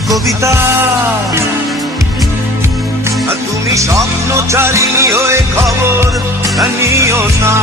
কবিতা তুমি স্বপ্নচারিণী হয়ে খবর নিও না।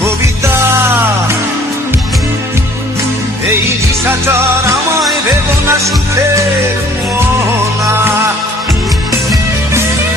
কবিতা এই নিশাচর আমায় ভেবো না সুখের মোহনা।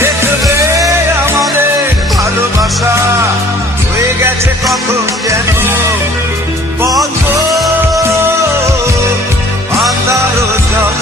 দেখবে আমাদের ভালোবাসা হয়ে গেছে কখন যেন পদ্ম আন্ধার জল।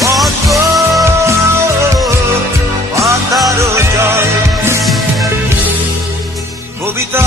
পদ্ম আন্ধার জল। কবিতা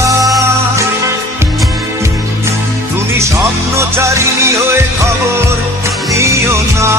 তুমি স্বপ্নচারিণী হয়ে খবর নিও না।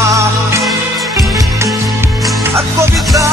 আর কবিতা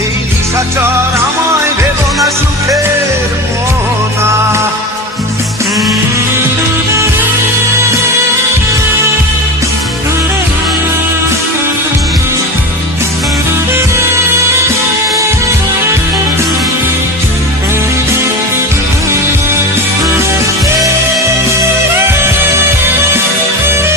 এই নিশাচর আমায় ভেবো না সুখের মোহনা।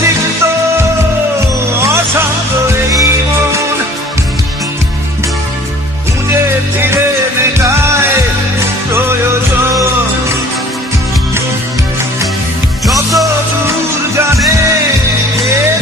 সিক্ত অশান্ত এই মন খুঁজে ফিরে মেটায় প্রয়োজন। যত দূর জানে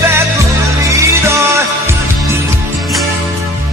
ব্যাকুল হৃদয়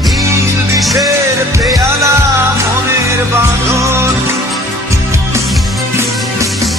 নীল বিষের পেয়ালা মনের বাঁধন।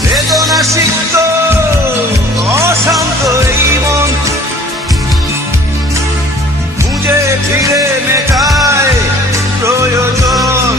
বেদনা সিক্ত অশান্ত এই মন খুঁজে ফিরে মেটায় প্রয়োজন।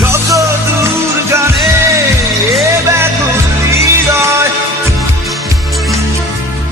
যত দূর জানে ব্যাকুল হৃদয়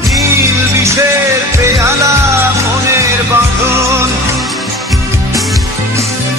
নীল বিষের পেয়ালা মনের বাঁধন।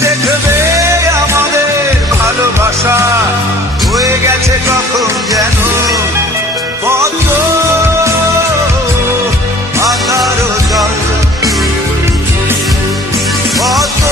দেখবে আমাদের ভালোবাসা হয়ে গেছে কখন যেন পদ্ম আন্ধার জল। পদ্ম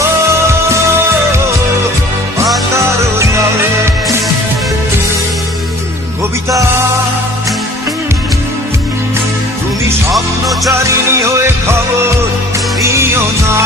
আন্ধার জল। কবিতা তুমি স্বপ্নচারিণী হয়ে খবর নিও না।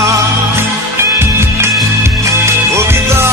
কবিতা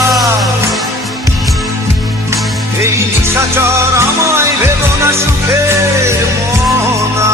এই নিশাচর আমায় ভেবো না সুখের মোহনা।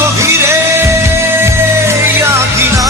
গভীরে আঁকিনা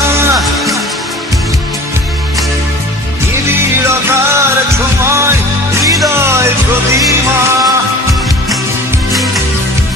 নিবিড়তার ছোঁয়ায় হৃদয় প্রতিমা।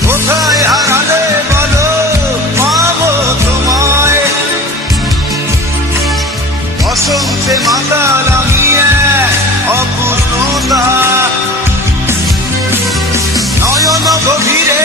কোথায় হারালে বলো পাবো তোমায়। বসন্তে মাতাল আমি অপূর্ণতা। নয়ন গভীরে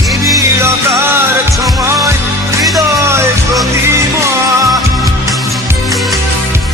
নিবিড়তার ছোঁয়ায় হৃদয় প্রতিমা।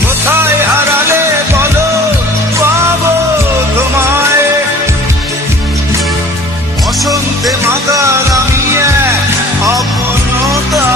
কোথায় হারালে বলো পাবো তোমায়। বসন্তে মাতাল আমি অপূর্ণতা।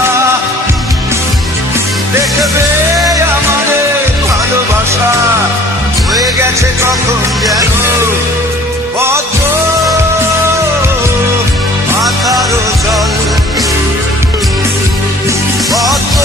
দেখবে আমাদের ভালোবাসা হয়ে গেছে কখন যেন পদ্ম আন্ধার জল। পদ্ম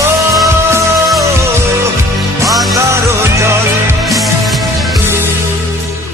আন্ধার জল।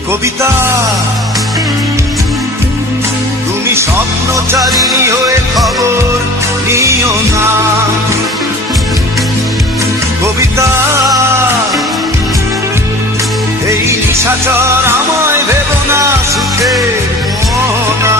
কবিতা স্বপ্নচারিণী হয়ে খবর নিও না। কবিতা এই নিশাচর আমায় ভেবো না সুখে মোনা।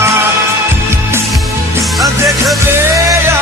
দেখবে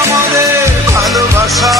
আমাদের ভালোবাসা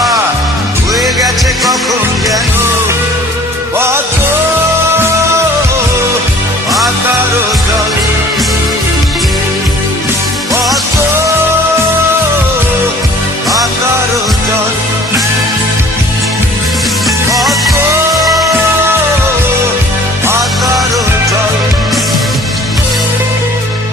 হয়ে গেছে কখন